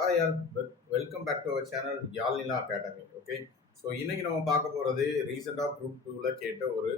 Hi all, welcome back to our channel Yalnila Academy. Okay, so இன்னைக்கு நம்ம பார்க்க போகிறது ரீசெண்டாக குரூப் டூவில் கேட்ட ஒரு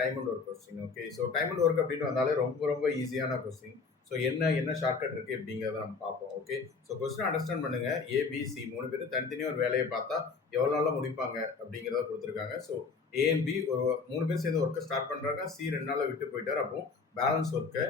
time and work question. Okay, so time and work அப்படின்னு வந்தாலே ரொம்ப ரொம்ப ஈஸியான கொஸ்டின். ஸோ என்ன ஷார்ட்கட் இருக்குது அப்படிங்கிறத நம்ம பார்ப்போம். ஓகே, ஸோ கொஸ்டின் அண்டர்ஸ்டாண்ட் பண்ணுங்க. ஏபிசி மூணு பேர் தனித்தனியாக ஒரு வேலையை பார்த்தா எவ்வளோ நாளில் முடிப்பாங்க அப்படிங்கிறத கொடுத்துருக்காங்க. ஸோ ஏ அண்ட் பி ஒரு மூணு பேர் சேர்ந்து ஒர்க்கை ஸ்டார்ட் பண்ணுறாங்க. சி 2 நாளில் விட்டு போயிட்டார். அப்போ பேலன்ஸ் ஒர்க்கை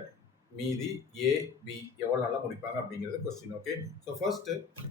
மீதி ஏ பி எவ்வளோ நாளாக முடிப்பாங்க அப்படிங்கிறது கொஸ்டின். ஓகே, ஸோ ஃபர்ஸ்ட்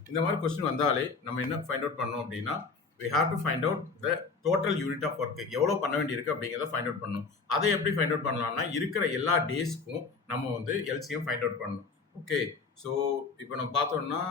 இந்த மாதிரி கொஸ்டின் வந்தாலே நம்ம என்ன ஃபைண்ட் அவுட் பண்ணோம் அப்படின்னா we have to find out the total unit of work எவ்வளோ பண்ண வேண்டியிருக்கு அப்படிங்கிறத ஃபைண்ட் அவுட் பண்ணணும். அதை எப்படி ஃபைண்ட் அவுட் பண்ணலாம்னா இருக்கிற எல்லா டேஸ்க்கும் நம்ம வந்து எல்சிஎம் ஃபைண்ட் அவுட் பண்ணணும். ஓகே, ஸோ இப்போ நம்ம பார்த்தோம்னா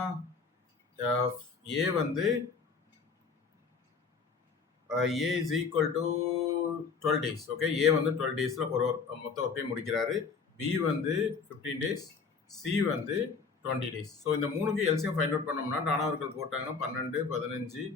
ஏ வந்து A is equal to 12 days. Okay, A வந்து 12 டேஸில் ஒரு மொத்த ஒர்க்கையும் முடிக்கிறாரு. பி வந்து 15 டேஸ், சி வந்து 20 டேஸ். ஸோ இந்த மூணுக்கு எல்சிஎம் ஃபைண்ட் அவுட் பண்ணோம்னா மாணவர்கள் போட்டாங்கன்னா 12, 15,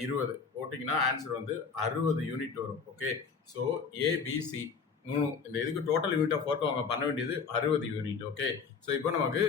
20 போட்டிங்கன்னா ஆன்சர் வந்து 60 யூனிட் வரும். ஓகே, ஸோ ஏபிசி மூணு இந்த இதுக்கு டோட்டல் யூனிட் ஆஃப் ஒர்க் அவங்க பண்ண வேண்டியது 60 யூனிட். ஓகே, ஸோ இப்போ நமக்கு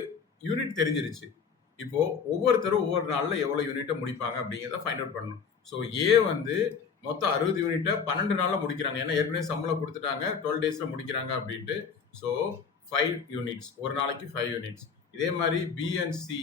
யூனிட் தெரிஞ்சிருச்சு. இப்போ ஒவ்வொருத்தரும் ஒவ்வொரு நாளில் எவ்வளோ யூனிட்டை முடிப்பாங்க அப்படிங்கிறத ஃபைண்ட் அவுட் பண்ணணும். ஸோ ஏ வந்து மொத்தம் 60 யூனிட்டை 12 நாளில் முடிக்கிறாங்க. ஏன்னா ஏற்கனவே சம்பளம் கொடுத்துட்டாங்க 12 டேஸில் முடிக்கிறாங்க அப்படின்ட்டு. ஸோ 5 யூனிட்ஸ், ஒரு நாளைக்கு 5 யூனிட்ஸ். இதே மாதிரி B and C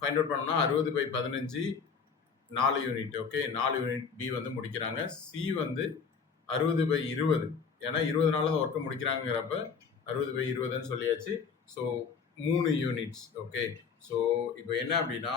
find out பண்ணோம்னா 60/15 4 யூனிட். ஓகே, 4 யூனிட் பி வந்து முடிக்கிறாங்க. சி வந்து 60/20, ஏன்னா 20 நாளில் தான் ஒர்க்கை முடிக்கிறாங்கிறப்ப 60/20ன்னு சொல்லியாச்சு. So 3 units. ஓகே, ஸோ இப்போ என்ன அப்படின்னா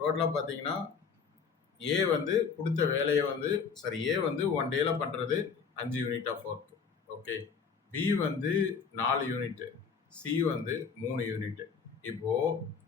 டோட்டலாக பார்த்தீங்கன்னா ஏ வந்து கொடுத்த வேலையை வந்து ஏ வந்து 1 டேல பண்ணுறது 5 unit of work. Okay, B வந்து 4 யூனிட், சி வந்து 3 யூனிட். இப்போ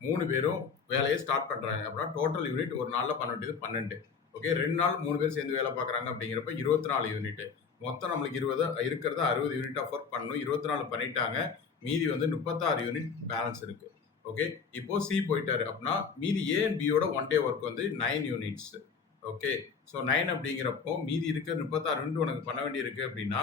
3 பேரும் வேலையை ஸ்டார்ட் பண்ணுறாங்க அப்படின்னா டோட்டல் யூனிட் ஒரு நாளில் பண்ண வேண்டியது 12. ஓகே, 2 நாள் 3 பேர் சேர்ந்து வேலை பார்க்குறாங்க அப்படிங்கிறப்ப 24 யூனிட். மொத்தம் நம்மளுக்கு 20 இருக்கிறத 60 யூனிட் ஆஃப் ஒர்க் பண்ணணும். 24 பண்ணிட்டாங்க, மீதி வந்து 36 யூனிட் பேலன்ஸ் இருக்கு. ஓகே, இப்போ சி போயிட்டாரு அப்படின்னா மீதி ஏ அண்ட் பியோட 1 டே ஒர்க் வந்து 9 யூனிட்ஸ். ஓகே, ஸோ 9 அப்படிங்கிறப்போ மீதி இருக்கிற 36 யூனிட் உனக்கு பண்ண வேண்டியிருக்கு அப்படின்னா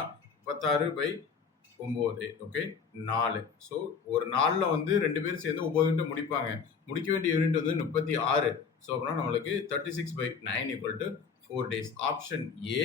36/9. ஓகே, 4. ஸோ ஒரு நாளில் வந்து 2 பேர் சேர்ந்து 9 யூனிட் முடிப்பாங்க. முடிக்க வேண்டிய யூனிட் வந்து 36. ஸோ அப்படின்னா நம்மளுக்கு 36/9 = 4 டேஸ். ஆப்ஷன் ஏ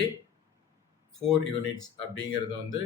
4 யூனிட்ஸ் அப்படிங்கிறது வந்து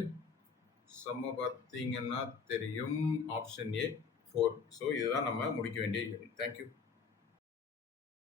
சம்ம பார்த்தீங்கன்னா தெரியும். Option A 4. ஸோ இதுதான் நம்ம முடிக்க வேண்டிய யூனிட். தேங்க்யூ.